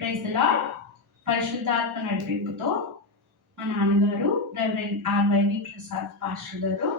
Praise the lord. పరిశుద్ధాత్మ నడిపింపుతో మా నాన్నగారు రెవరెండ్ ఆర్వైవి ప్రసాద్ పాస్టర్ గారు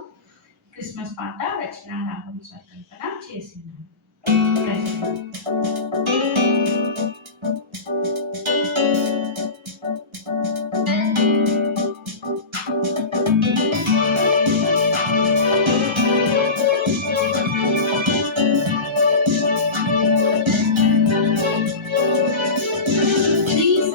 క్రిస్మస్ పాట రచన రాగం స్వతంత్ర చేసినారు.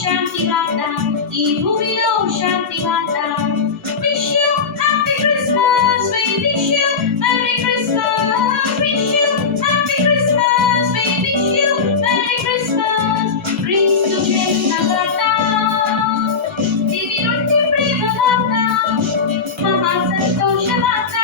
శాంతి వార్త ఈ భూమిలో శాంతి వార్త wish you happy Christmas we wish you merry Christmas wish you happy Christmas we wish you merry Christmas క్రీస్తు జన్మ వార్త దివి నుండి ప్రేమ వార్త మహా సంతోష వార్త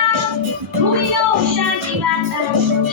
భూమిలో శాంతి వార్త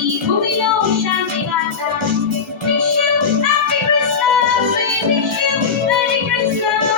ఈ భూమిలో శాంతి వార్త wish you happy Christmas we wish you merry Christmas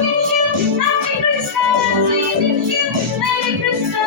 wish you happy Christmas we wish you merry Christmas.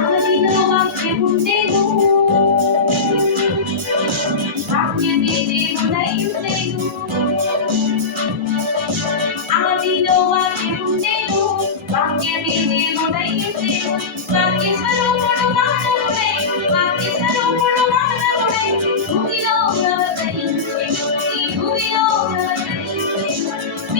ఆదిలో వాక్యం ఉండే